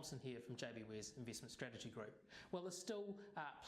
Thompson here from JBWere's Investment Strategy Group. Well, there's still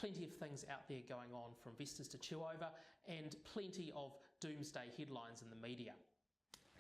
plenty of things out there going on for investors to chew over and plenty of doomsday headlines in the media.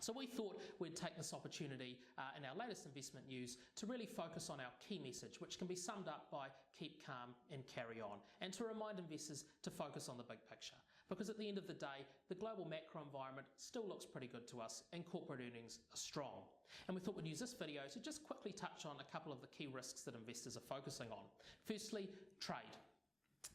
So we thought we'd take this opportunity in our latest investment news to really focus on our key message, which can be summed up by keep calm and carry on, and to remind investors to focus on the big picture. Because at the end of the day, the global macro environment still looks pretty good to us and corporate earnings are strong. And we thought we'd use this video to just quickly touch on a couple of the key risks that investors are focusing on. Firstly, trade.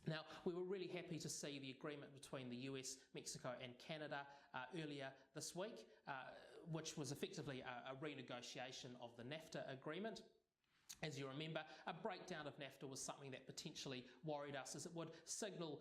Now, we were really happy to see the agreement between the US, Mexico and Canada earlier this week, which was effectively a renegotiation of the NAFTA agreement. As you remember, a breakdown of NAFTA was something that potentially worried us, as it would signal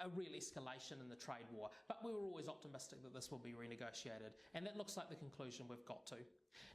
a real escalation in the trade war. But we were always optimistic that this will be renegotiated, and that looks like the conclusion we've got to.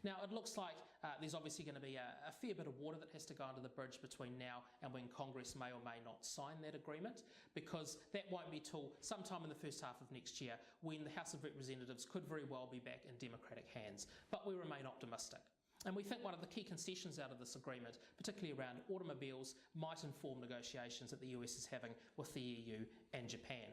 Now, it looks like there's obviously going to be a fair bit of water that has to go under the bridge between now and when Congress may or may not sign that agreement, because that won't be till sometime in the first half of next year, when the House of Representatives could very well be back in Democratic hands. But we remain optimistic. And we think one of the key concessions out of this agreement, particularly around automobiles, might inform negotiations that the US is having with the EU and Japan.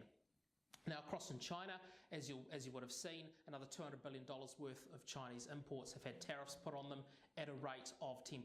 Now, across in China, as you would have seen, another $200 billion worth of Chinese imports have had tariffs put on them at a rate of 10%,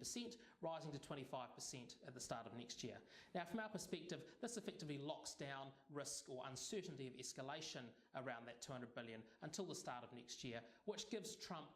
rising to 25% at the start of next year. Now, from our perspective, this effectively locks down risk or uncertainty of escalation around that $200 billion until the start of next year, which gives Trump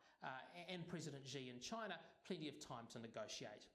and President Xi in China plenty of time to negotiate.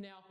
Now,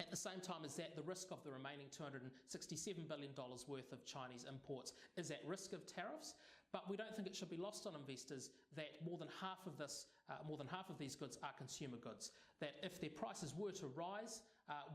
at the same time as that, the risk of the remaining $267 billion worth of Chinese imports is at risk of tariffs, but we don't think it should be lost on investors that more than half of these goods are consumer goods, that if their prices were to rise,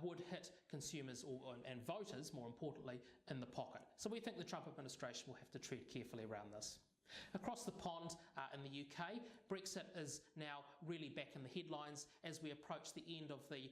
would hit consumers and voters, more importantly, in the pocket. So we think the Trump administration will have to tread carefully around this. Across the pond in the UK, Brexit is now really back in the headlines as we approach the end of the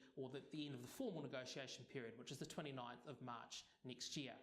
formal negotiation period, which is the 29th of March next year.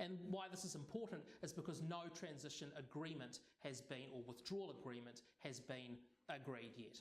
And why this is important is because no transition agreement has been, or withdrawal agreement has been agreed yet.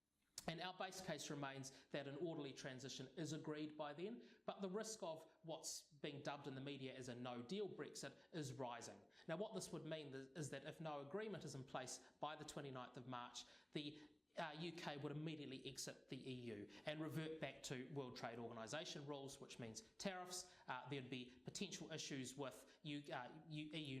And our base case remains that an orderly transition is agreed by then, but the risk of what's being dubbed in the media as a no-deal Brexit is rising. Now, what this would mean is that if no agreement is in place by the 29th of March, the UK would immediately exit the EU and revert back to World Trade Organization rules, which means tariffs. There'd be potential issues with EU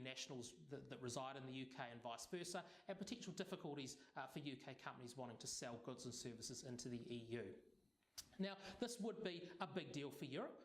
nationals that reside in the UK and vice versa, and potential difficulties for UK companies wanting to sell goods and services into the EU. Now, this would be a big deal for Europe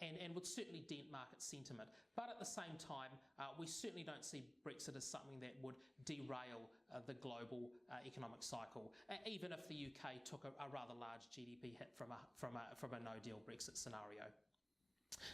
and would certainly dent market sentiment. But at the same time, we certainly don't see Brexit as something that would derail the global economic cycle, even if the UK took a rather large GDP hit from a no-deal Brexit scenario.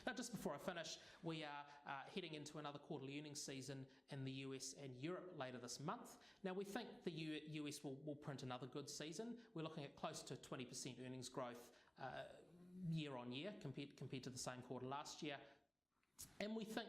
Now, just before I finish, we are heading into another quarterly earnings season in the US and Europe later this month. Now, we think the US will print another good season. We're looking at close to 20% earnings growth year on year compared to the same quarter last year. And we think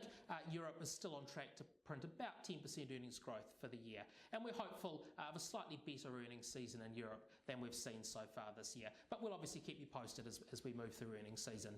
Europe is still on track to print about 10% earnings growth for the year. And we're hopeful of a slightly better earnings season in Europe than we've seen so far this year. But we'll obviously keep you posted as we move through earnings season.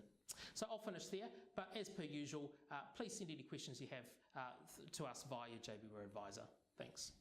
So I'll finish there, but as per usual, please send any questions you have to us via your JBWere advisor. Thanks.